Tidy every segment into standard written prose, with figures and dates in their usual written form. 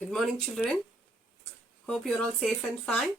Good morning, children. Hope you're all safe and fine.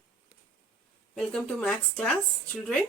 Welcome to Maths class, children.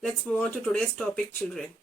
Let's move on to today's topic, children.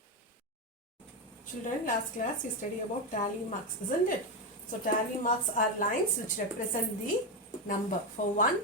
Children, last class you studied about tally marks, isn't it? So tally marks are lines which represent the number. For one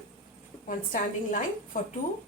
standing line. For two,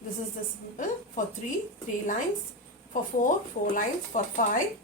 this is the symbol. For three lines. For four lines. For five,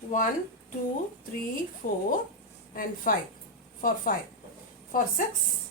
1, 2, 3, 4 and 5. For 5. For 6,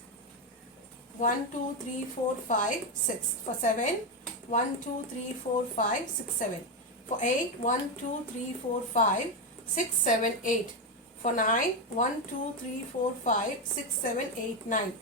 1, 2, 3, 4, 5, 6. For 7, 1, 2, 3, 4, 5, 6, 7. For 8, 1, 2, 3, 4, 5, 6, 7, 8. For 9, 1, 2, 3, 4, 5, 6, 7, 8, 9.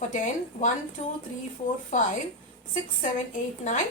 For 10, 1, 2, 3, 4, 5, 6, 7, 8, 9,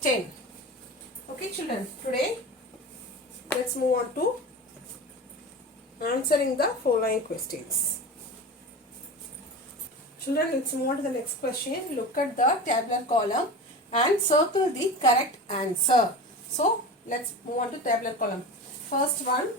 10. Okay, children. Today, let's move on to answering the following questions. Children, let's move on to the next question. Look at the tabular column and circle the correct answer. So, let's move on to tabular column. First one,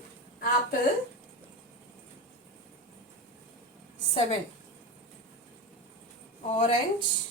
apple, 7. Orange,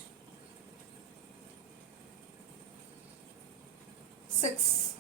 6.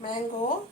Mango,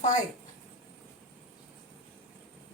5.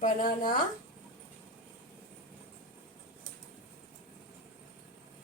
Banana,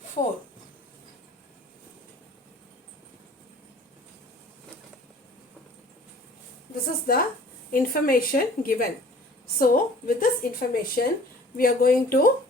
4. This is the information given. So, with this information, we are going to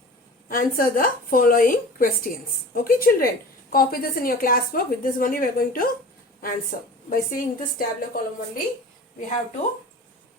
answer the following questions. Okay, children? Copy this in your classwork. With this only we are going to answer. By seeing this tabular column only, we have to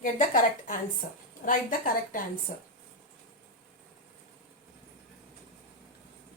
get the correct answer. Write the correct answer.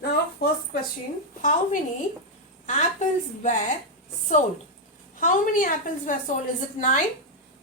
Now, first question. How many apples were sold? How many apples were sold? Is it 9,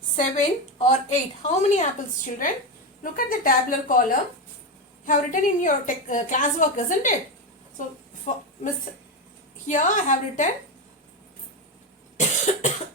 7 or 8? How many apples, children? Look at the tabular column. You have written in your classwork, isn't it? So, for Miss, here I have written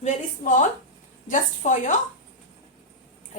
very small, just for your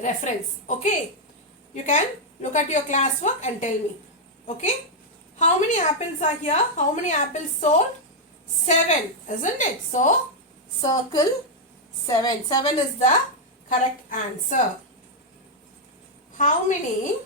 reference. Okay, you can look at your classwork and tell me. Okay, how many apples are here? How many apples sold? 7, isn't it? So, circle 7. 7 is the correct answer. How many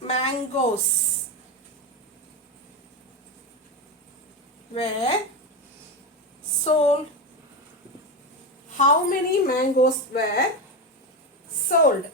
mangoes were sold? How many mangoes were sold?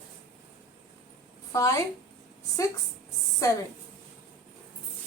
5, 6, 7.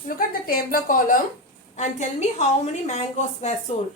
Look at the tabular column and tell me how many mangoes were sold.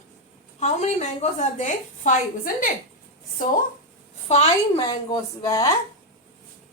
How many mangoes are there? 5, isn't it? So, 5 mangoes were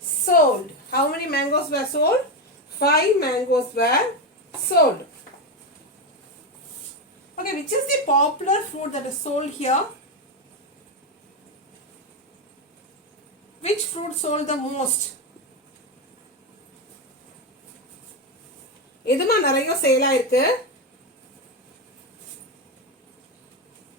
sold. How many mangoes were sold? 5 mangoes were sold. Okay, which is the popular fruit that is sold here? Which fruit sold the most? எதுமா நிறைய சேலா இருக்கு?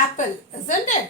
Apple, isn't it?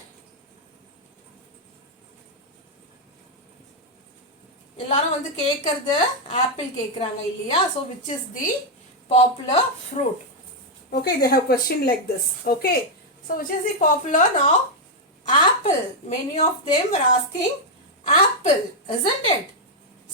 எல்லாரும் வந்து கேக்குறது apple கேக்குறாங்க இல்லையா? So which is the popular fruit? Okay, they have question like this. Okay, so which is the popular now? Apple. Many of them were asking apple, isn't it?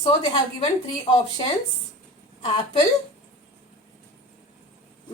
So they have given 3 options: apple,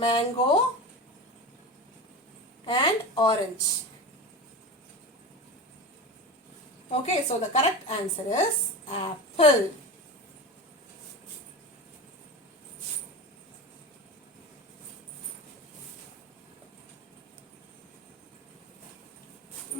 mango and orange. Okay, so the correct answer is apple.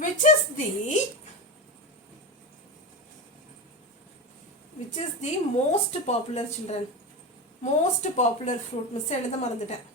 Which is the most popular, children? Most popular fruit. Miss எழுத மறந்துட்டேன்.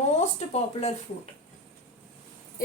Most popular fruit.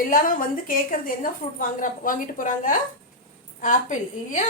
எல்லாரும் வந்து கேக்குறது என்ன fruit வாங்கிட்டு போறாங்க? Apple இல்லையா?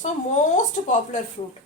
So most popular fruit.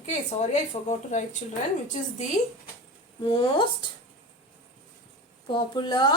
Okay, sorry, I forgot to write, children. Which is the most popular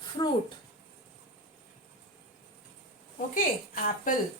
fruit. Okay, apple.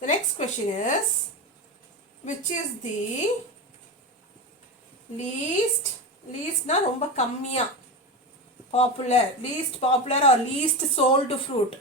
The next question is, which is the least na romba kammiya popular, least popular or least sold fruit?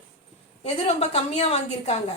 எது ரொம்ப கம்மியா வாங்கிருக்காங்க?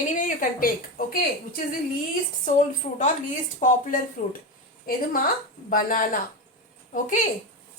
Anyway you can take. Okay, which is the least sold fruit or least popular fruit? எதுமா? Banana. Okay,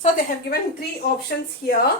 so they have given 3 options here: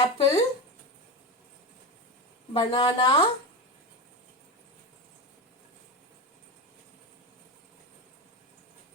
apple, banana,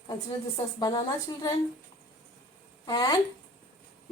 consider this as banana, children, and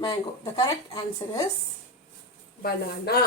mango. The correct answer is banana.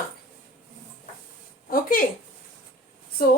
Okay, so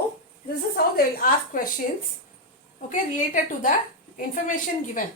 this is how they will ask questions, okay, related to the information given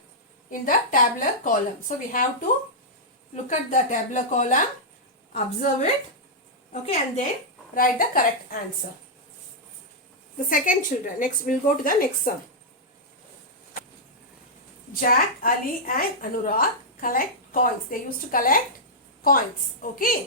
in the tabular column. So we have to look at the tabular column, observe it, okay, and then write the correct answer. The second, children, next we'll go to the next sum. Jack, Ali and Anurag collect coins. They used to collect coins. Okay,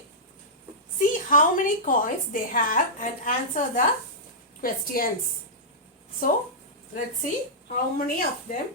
see how many coins they have and answer the questions. So let's see how many of them,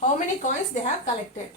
how many coins they have collected.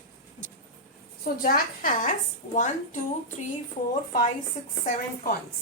So Jack has 1, 2, 3, 4, 5, 6, 7 coins.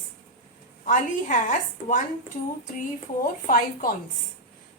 Ali has 1, 2, 3, 4, 5 coins.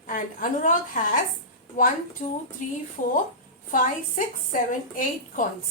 And Anurag has 1, 2, 3, 4, 5, 6, 7, 8 coins.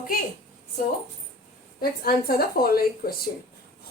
Okay, so let's answer the following question.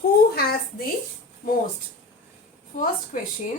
Who has the most? First question,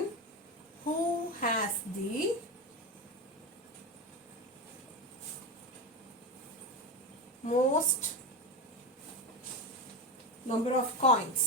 who has the most number of coins?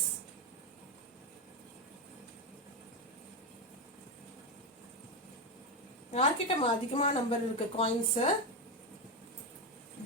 யார்கிட்ட அதிகமான number இருக்கு coins?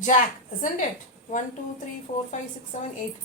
Jack, isn't it? 1, 2, 3, 4, 5, 6, 7, 8.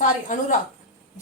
Sorry, Anurag.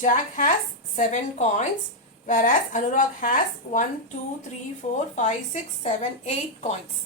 Jack has 7 coins, whereas Anurag has 1, 2, 3, 4, 5, 6, 7, 8 coins.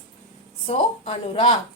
So, Anurag.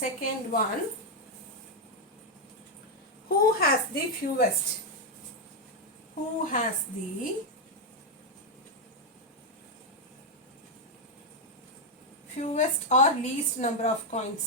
Second one, who has the fewest? Who has the fewest or least number of coins?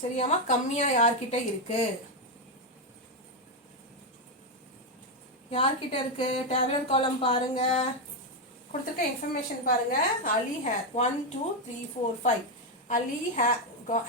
சரியாமா? கம்மியா யார்கிட்ட இருக்கு? யார்கிட்ட இருக்கு? டேபிளர் காலம் பாருங்க, கொடுத்திருக்க information பாருங்க. Ali has 1, 2, 3, 4, 5. Ali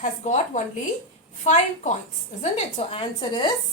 has got only 5 coins, isn't it? So answer is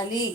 Ali.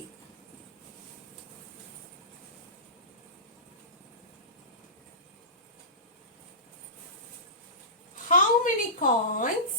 How many coins?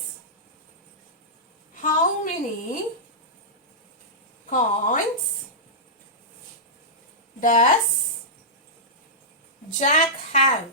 How many coins does Jack have?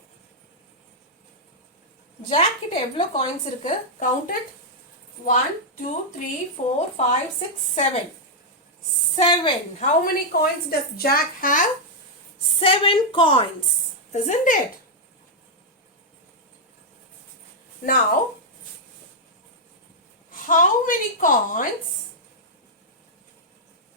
Jack கிட்ட எவ்வளோ coins இருக்கு? Count it. 1, 2, 3, 4, 5, 6, 7. 7. How many coins does Jack have? 7 coins, isn't it? Now, how many coins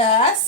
does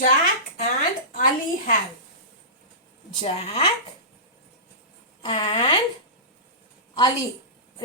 Jack and Ali have? Jack and Ali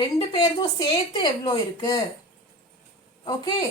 ரெண்டு பேர்தும் சேர்த்து எவ்வளோ இருக்கு? Okay,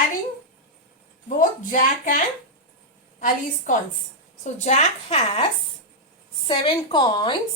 adding both Jack and Ali's coins. So Jack has 7 coins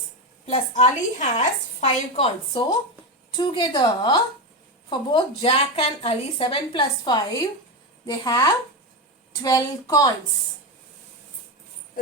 plus Ali has 5 coins. So together for both Jack and Ali, 7 plus 5, they have 12 coins.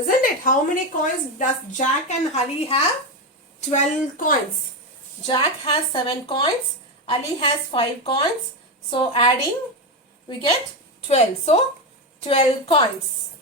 Isn't it? How many coins does Jack and Ali have? 12 coins. Jack has 7 coins. Ali has 5 coins. So adding, we get 12. So 12 coins.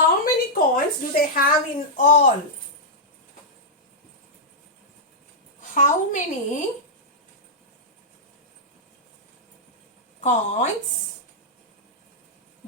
How many many coins do they have in all? How many coins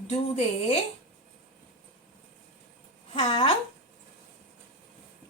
do they have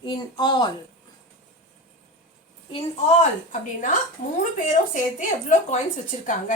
in all? In all அப்படினா மூணு பேரும் சேர்த்து எவ்வளோ coins வச்சிருக்காங்க?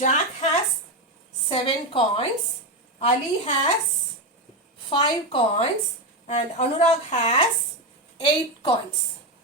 Jack has 7 coins, Ali has 5 coins and Anurag has 8 coins,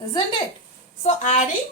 isn't it? So adding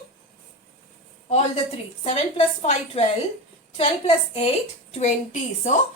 all the three, 7 plus 5 12, 12 plus 8 20. So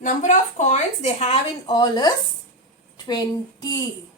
number of coins they have in all is 20.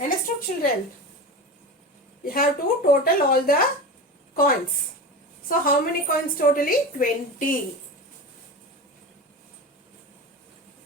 Understood, children? You have to total all the coins. So how many coins totally? 20.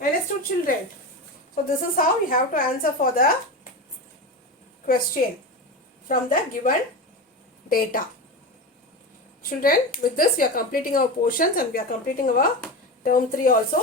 Understood, children? So this is how you have to answer for the question from the given data. Children, with this we are completing our portions and we are completing our term 3 also.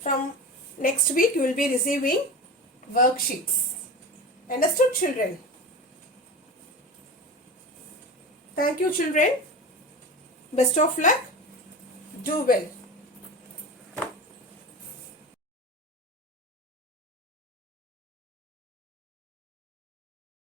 From next week you will be receiving worksheets. Understood, children? Thank you, children. Best of luck. Do well.